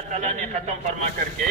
اللہ تعالیٰ نے ختم فرما کر کے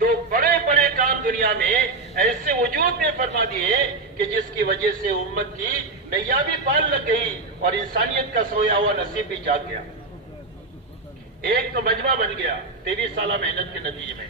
دو بڑے بڑے کام دنیا میں ایسے وجود میں فرما دیے کہ جس کی وجہ سے امت کی نیا بھی پال لگ گئی اور انسانیت کا سویا ہوا نصیب بھی جاگ گیا. ایک تو مجمع بن گیا 23 سالہ محنت کے نتیجے میں.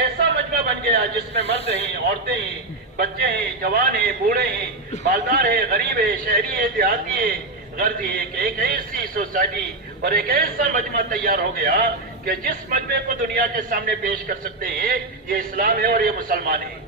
ایسا مجمع بن گیا جس میں مرد ہیں، عورتیں ہیں، بچے ہیں، جوان ہیں، بوڑھے ہیں، مالدار ہیں، غریب ہیں، شہری ہیں، دیہاتی ہیں، غرض یہ کہ ایک ایسی سوسائٹی اور ایک ایسا مجمع تیار ہو گیا کہ جس مجمع کو دنیا کے سامنے پیش کر سکتے ہیں یہ اسلام ہے اور یہ مسلمان ہیں.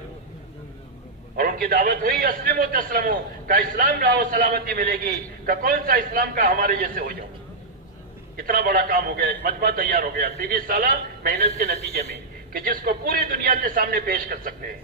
اور ان کی دعوت ہوئی اسلم و تسلمو، کا اسلام رہو سلامتی ملے گی، کا کون سا اسلام کا ہمارے جیسے ہو جاؤ. اتنا بڑا کام ہو گیا، ایک مجمع تیار ہو گیا 23 سالہ محنت کے نتیجے میں کہ جس کو پوری دنیا کے سامنے پیش کر سکتے ہیں.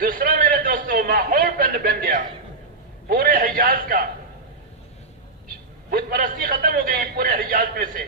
دوسرا میرے دوستو ماحول بن گیا پورے حجاز کا. بت پرستی ختم ہو گئی پورے حجاز میں سے.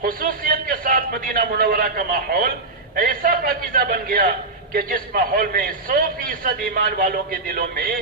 خصوصیت کے ساتھ مدینہ منورہ کا ماحول ایسا پاکیزہ بن گیا کہ جس ماحول میں 100% ایمان والوں کے دلوں میں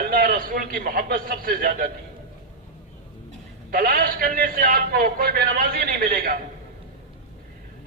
اللہ رسول کی محبت سب سے زیادہ تھی. تلاش کرنے سے آپ کو کوئی بے نمازی نہیں ملے گا.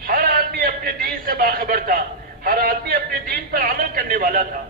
ہر آدمی اپنے دین سے باخبر تھا، ہر آدمی اپنے دین پر عمل کرنے والا تھا.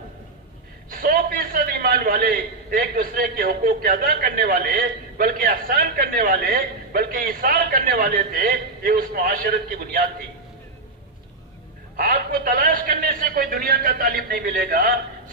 100% ایمان والے، ایک دوسرے کے حقوق کے ادا کرنے والے، بلکہ احسان کرنے والے، بلکہ ایثار کرنے والے تھے. یہ اس معاشرت کی بنیاد تھی. آپ کو تلاش کرنے سے کوئی دنیا کا تعلیم نہیں ملے گا،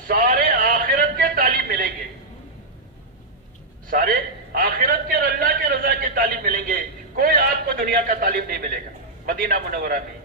سارے آخرت کے تعلیم ملیں گے. سارے آخرت کے اور اللہ کے رضا کے تعلیم ملیں گے. کوئی آپ کو دنیا کا تعلیم نہیں ملے گا مدینہ منورہ میں.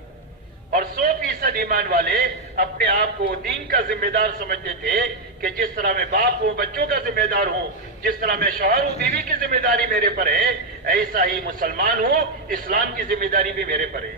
اور 100% ایمان والے اپنے آپ کو دین کا ذمہ دار سمجھتے تھے کہ جس طرح میں باپ ہوں، بچوں کا ذمہ دار ہوں، جس طرح میں شوہر ہوں، بیوی کی ذمہ داری میرے پر ہے، ایسا ہی مسلمان ہوں، اسلام کی ذمہ داری بھی میرے پر ہے.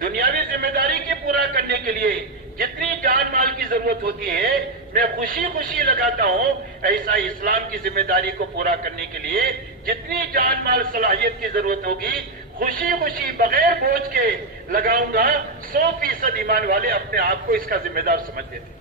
دنیاوی ذمہ داری کے پورا کرنے کے لیے جتنی جان مال کی ضرورت ہوتی ہے میں خوشی خوشی لگاتا ہوں، ایسا ہی اسلام کی ذمہ داری کو پورا کرنے کے لیے جتنی جان مال صلاحیت کی ضرورت ہوگی خوشی خوشی بغیر بوجھ کے لگاؤں گا. 100% ایمان والے اپنے آپ کو اس کا ذمہ دار سمجھتے تھے.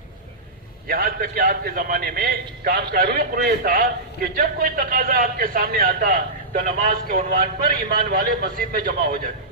یہاں تک کہ آپ کے زمانے میں کام کا رخ یہ تھا کہ جب کوئی تقاضا آپ کے سامنے آتا تو نماز کے عنوان پر ایمان والے مسجد میں جمع ہو جاتے.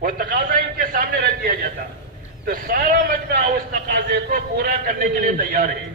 وہ تقاضا ان کے سامنے رکھ دیا جاتا تو سارا مجمع اس تقاضے کو پورا کرنے کے لیے تیار ہے.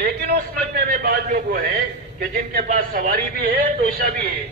لیکن اس مجمع میں بعض لوگ وہ ہیں کہ جن کے پاس سواری بھی ہے، توشہ بھی ہے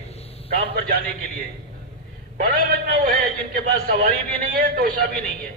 کام پر جانے کے لیے. بڑا مجمع وہ ہے جن کے پاس سواری بھی نہیں ہے، توشہ بھی نہیں ہے.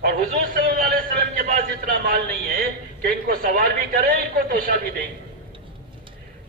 اور حضور صلی اللہ علیہ وسلم کے پاس اتنا مال نہیں ہے کہ ان کو سوار بھی کرے، ان کو توشہ بھی دیں.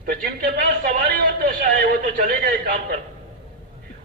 تو جن کے پاس سواری اور توشہ ہے وہ تو چلے گئے کام پر،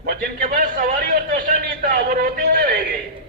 اور جن کے پاس سواری اور توشہ نہیں تھا وہ روتے ہوئے رہ گئے.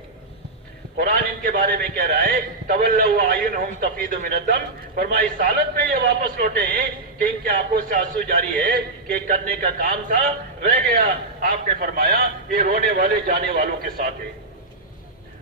قرآن ان کے بارے میں کہہ رہا ہے تولوا اعینہم تفیض من الدم، فرمایا اس حالت میں یہ واپس لوٹے ہیں کہ ان کے آنکھوں سے آنسو جاری ہے کہ کرنے کا کام تھا رہ گیا. آپ نے فرمایا یہ رونے والے جانے والوں کے ساتھ ہے،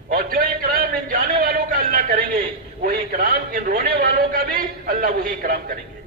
اور جو اکرام ان جانے والوں کا اللہ کریں گے وہی اکرام ان رونے والوں کا بھی اللہ وہی اکرام کریں گے.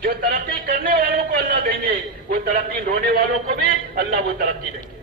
جو ترقی کرنے والوں کو اللہ دیں گے وہ ترقی رونے والوں کو بھی اللہ وہ ترقی دیں گے.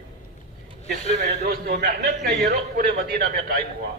اس لیے میرے دوستوں محنت کا یہ رخ پورے مدینہ میں قائم ہوا.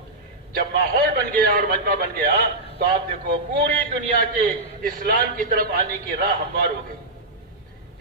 جب ماحول بن گیا اور مجمع بن گیا تو آپ دیکھو پوری دنیا کے اسلام کی طرف آنے کی راہ ہموار ہو گئی.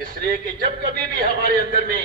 اس لیے کہ جب کبھی بھی ہمارے اندر میں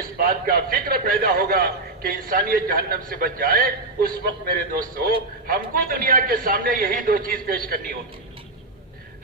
اس بات کا فکر پیدا ہوگا کہ انسانیت جہنم سے بچ جائے، اس وقت میرے دوستوں ہم کو دنیا کے سامنے یہی دو چیز پیش کرنی ہوگی.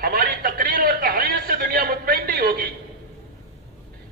ہماری تقریر اور تحریر سے دنیا مطمئن نہیں ہوگی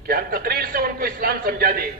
کہ ہم تقریر سے ان کو اسلام سمجھا دیں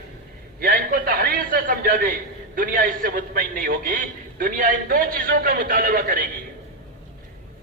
یا ان کو تحریر سے سمجھا دیں. دنیا اس سے مطمئن نہیں ہوگی. دنیا ان دو چیزوں کا مطالبہ کرے گی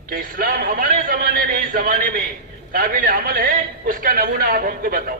کہ اسلام ہمارے زمانے میں اس زمانے میں قابل عمل ہے، اس کا نمونہ آپ ہم کو بتاؤ.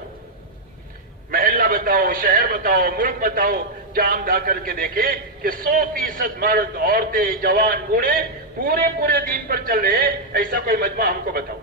محلہ بتاؤ، شہر بتاؤ، ملک بتاؤ جہاں ہم جا کر کے دیکھیں کہ 100% مرد، عورتیں، جوان، بوڑھے پورے دین پر چل رہے. ایسا کوئی مجمع ہم کو بتاؤ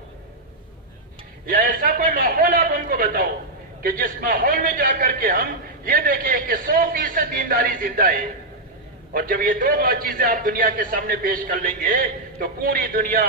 یا ایسا کوئی ماحول آپ ہم کو بتاؤ کہ جس ماحول میں جا کر کے ہم یہ دیکھیں کہ 100% دینداری زندہ ہے. اور جب یہ دو چیزیں آپ دنیا کے سامنے پیش کر لیں گے تو پوری دنیا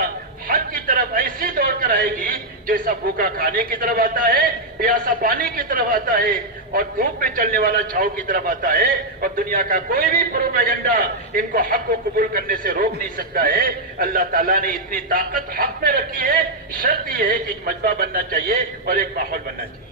حق کی طرف ایسی دوڑ کر آئے گی جیسا بھوکا کھانے کی طرف آتا ہے، پیاسا پانی کی طرف آتا ہے، اور دھوپ میں چلنے والا چھاؤں کی طرف آتا ہے. اور دنیا کا کوئی بھی پروپیگنڈا ان کو حق کو قبول کرنے سے روک نہیں سکتا ہے. اللہ تعالیٰ نے اتنی طاقت حق میں رکھی ہے. شرط یہ ہے کہ ایک مجمع بننا چاہیے اور ایک ماحول بننا چاہیے.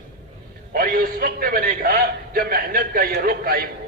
اور یہ اس وقت پہ بنے گا جب محنت کا یہ رخ قائم ہو.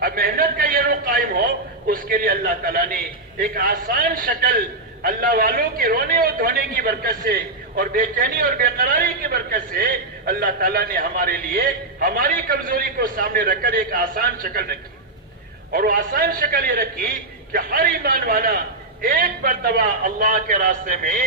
اب محنت کا یہ رخ قائم ہو اس کے لیے اللہ تعالیٰ نے ایک آسان شکل اللہ والوں کے رونے اور دھونے کی برکت سے اور بے چینی اور بے قراری کی برکت سے اللہ تعالیٰ نے ہمارے لیے ہماری کمزوری کو سامنے رکھ کر ایک آسان شکل رکھی. اور وہ آسان شکل یہ رکھی کہ ہر ایمان والا ایک مرتبہ اللہ کے راستے میں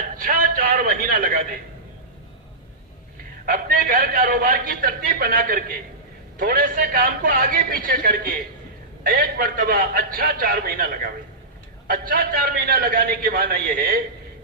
اچھا 4 مہینہ لگا دے. اپنے گھر کاروبار کی ترتیب بنا کر کے تھوڑے سے کام کو آگے پیچھے کر کے ایک مرتبہ اچھا 4 مہینہ لگاوے. اچھا 4 مہینہ لگانے کے معنی یہ ہے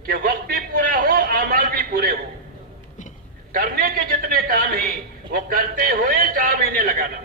کہ وقت بھی پورا ہو، اعمال بھی پورے ہو. کرنے کے جتنے کام ہیں وہ کرتے ہوئے 4 مہینے لگانا.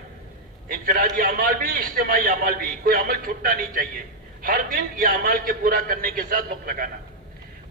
انفرادی اعمال بھی، اجتماعی اعمال بھی، کوئی عمل چھوٹنا نہیں چاہیے. ہر دن یہ اعمال کے پورا کرنے کے ساتھ وقت لگانا.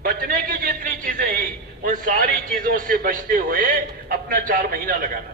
بچنے کی جتنی چیزیں ہیں ان ساری چیزوں سے بچتے ہوئے اپنا 4 مہینہ لگانا.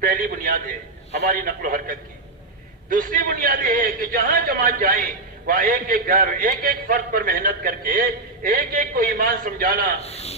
پہلی بنیاد ہے ہماری نقل و حرکت کی. دوسری بنیاد یہ ہے کہ جہاں جماعت جائیں وہاں ایک ایک گھر، ایک ایک فرد پر محنت کر کے ایک ایک کو ایمان سمجھانا،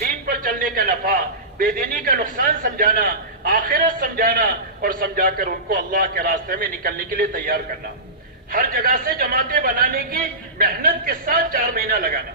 دین پر چلنے کا نفع، بے دینی کا نقصان سمجھانا، آخرت سمجھانا اور سمجھا کر ان کو اللہ کے راستے میں نکلنے کے لیے تیار کرنا. ہر جگہ سے جماعتیں بنانے کی محنت کے ساتھ 4 مہینہ لگانا.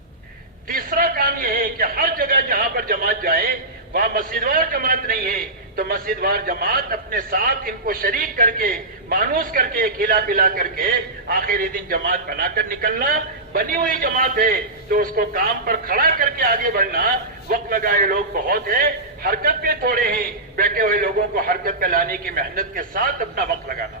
تیسرا کام یہ ہے کہ ہر جگہ جہاں پر جماعت جائے وہاں مسجدوار جماعت نہیں ہے تو مسجدوار جماعت اپنے ساتھ ان کو شریک کر کے، مانوس کر کے، کھلا پلا کر کے آخری دن جماعت بنا کر نکلنا. بنی ہوئی جماعت ہے تو اس کو کام پر کھڑا کر کے آگے بڑھنا. وقت لگائے لوگ بہت ہیں، حرکت پہ تھوڑے ہیں. بیٹھے ہوئے لوگوں کو حرکت پہ لانے کی محنت کے ساتھ اپنا وقت لگانا.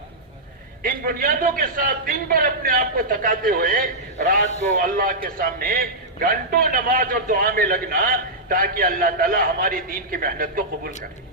ان بنیادوں کے ساتھ دن بھر اپنے آپ کو تھکاتے ہوئے رات کو اللہ کے سامنے گھنٹوں نماز اور دعا میں لگنا تاکہ اللہ تعالیٰ ہماری دین کی محنت کو قبول کرے.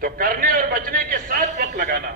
تو کرنے اور بچنے کے ساتھ وقت لگانا،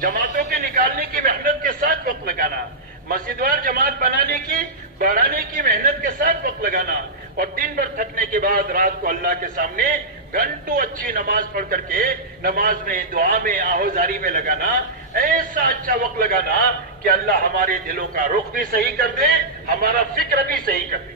جماعتوں کے نکالنے کی محنت کے ساتھ وقت لگانا، مسجدوار جماعت بنانے کی، بڑھانے کی محنت کے ساتھ وقت لگانا اور دن بھر تھکنے کے بعد رات کو اللہ کے سامنے گھنٹوں اچھی نماز پڑھ کر کے نماز میں، دعا میں، آہوزاری میں لگانا. ایسا اچھا وقت لگانا کہ اللہ ہمارے دلوں کا رخ بھی صحیح کر دے، ہمارا فکر بھی صحیح کر دے.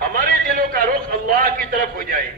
ہمارے دلوں کا رخ اللہ کی طرف ہو جائے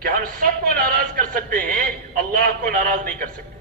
کہ ہم سب کو ناراض کر سکتے ہیں، اللہ کو ناراض نہیں کر سکتے.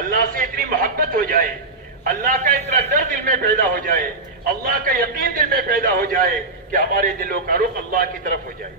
اللہ سے اتنی محبت ہو جائے، اللہ کا اتنا ڈر دل میں پیدا ہو جائے، اللہ کا یقین دل میں پیدا ہو جائے کہ ہمارے دلوں کا رخ اللہ کی طرف ہو جائے.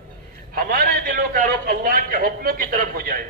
ہمارے دلوں کا رخ اللہ کے حکموں کی طرف ہو جائے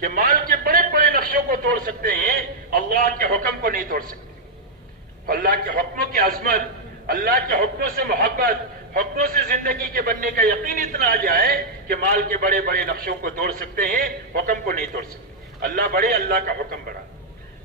کہ مال کے بڑے بڑے نقشوں کو توڑ سکتے ہیں، اللہ کے حکم کو نہیں توڑ سکتے. اللہ کے حکموں کی عظمت، اللہ کے حکموں سے محبت، حکموں سے زندگی کے بننے کا یقین اتنا آ جائے کہ مال کے بڑے بڑے نقشوں کو توڑ سکتے ہیں، حکم کو نہیں توڑ سکتے. اللہ بڑے، اللہ کا حکم بڑا.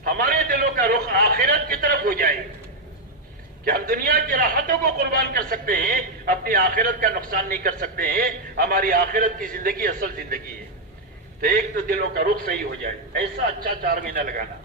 ہمارے دلوں کا رخ آخرت کی طرف ہو جائے کہ ہم دنیا کی راحتوں کو قربان کر سکتے ہیں، اپنی آخرت کا نقصان نہیں کر سکتے ہیں. ہماری آخرت کی زندگی اصل زندگی ہے. تو ایک تو دلوں کا رخ صحیح ہو جائے، ایسا اچھا 4 مہینہ لگانا.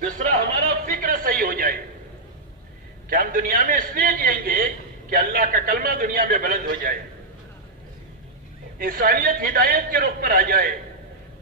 دوسرا ہمارا فکر صحیح ہو جائے کہ ہم دنیا میں اس لیے جئیں گے کہ اللہ کا کلمہ دنیا میں بلند ہو جائے، انسانیت ہدایت کے رخ پر آ جائے،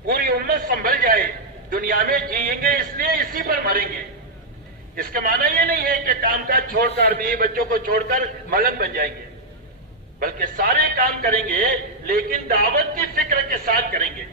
پوری امت سنبھل جائے. دنیا میں جئیں گے اس لیے اسی پر مریں گے. اس کا معنی یہ نہیں ہے کہ کام کاج چھوڑ کر، بیوی بچوں کو چھوڑ کر ملنگ بن جائیں گے، بلکہ سارے کام کریں گے لیکن دعوت کی فکر کے ساتھ کریں گے.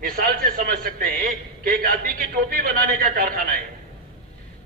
مثال سے سمجھ سکتے ہیں کہ ایک آدمی کی ٹوپی بنانے کا کارخانہ ہے.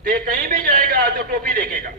تو کہیں بھی جائے گا تو ٹوپی دیکھے گا.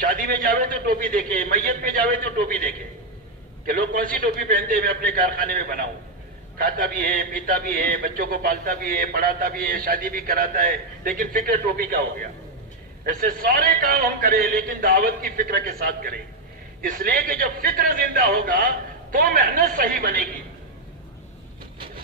شادی میں جاوے تو ٹوپی دیکھے، میت میں جاوے تو ٹوپی دیکھے کہ لوگ کون سی ٹوپی پہنتے ہیں، میں اپنے کارخانے میں بناؤں. کھاتا بھی ہے، پیتا بھی ہے، بچوں کو پالتا بھی ہے، پڑھاتا بھی ہے، شادی بھی کراتا ہے، لیکن فکر ٹوپی کا ہو گیا. ایسے سارے کام ہم کریں لیکن دعوت کی فکر کے ساتھ کریں. اس لیے کہ جب فکر زندہ ہوگا تو محنت صحیح بنے گی.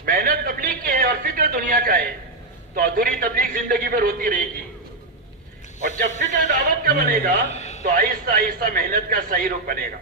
محنت تبلیغ کی ہے اور فکر دنیا کا ہے تو ادھوری تبلیغ زندگی پر ہوتی رہے گی. اور جب فکر دعوت کا بنے گا تو آہستہ آہستہ محنت کا صحیح رخ بنے گا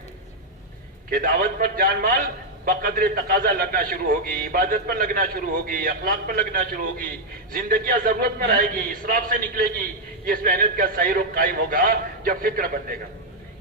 کہ دعوت پر جان مال بقدر تقاضا لگنا شروع ہوگی، عبادت پر لگنا شروع ہوگی، اخلاق پر لگنا شروع ہوگی، زندگیاں ضرورت پر آئے گی، اسراف سے نکلے گی. یہ اس محنت کا صحیح رخ قائم ہوگا جب فکر بدلے گا.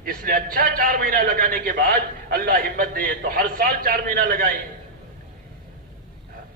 اس لیے اچھا 4 مہینہ لگانے کے بعد اللہ ہمت دے تو ہر سال 4 مہینہ لگائیں،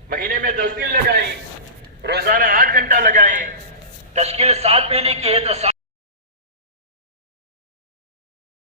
مہینے میں 10 دن لگائیں، روزانہ 8 گھنٹہ لگائیں. تشکیل 7 مہینے کی ہے تو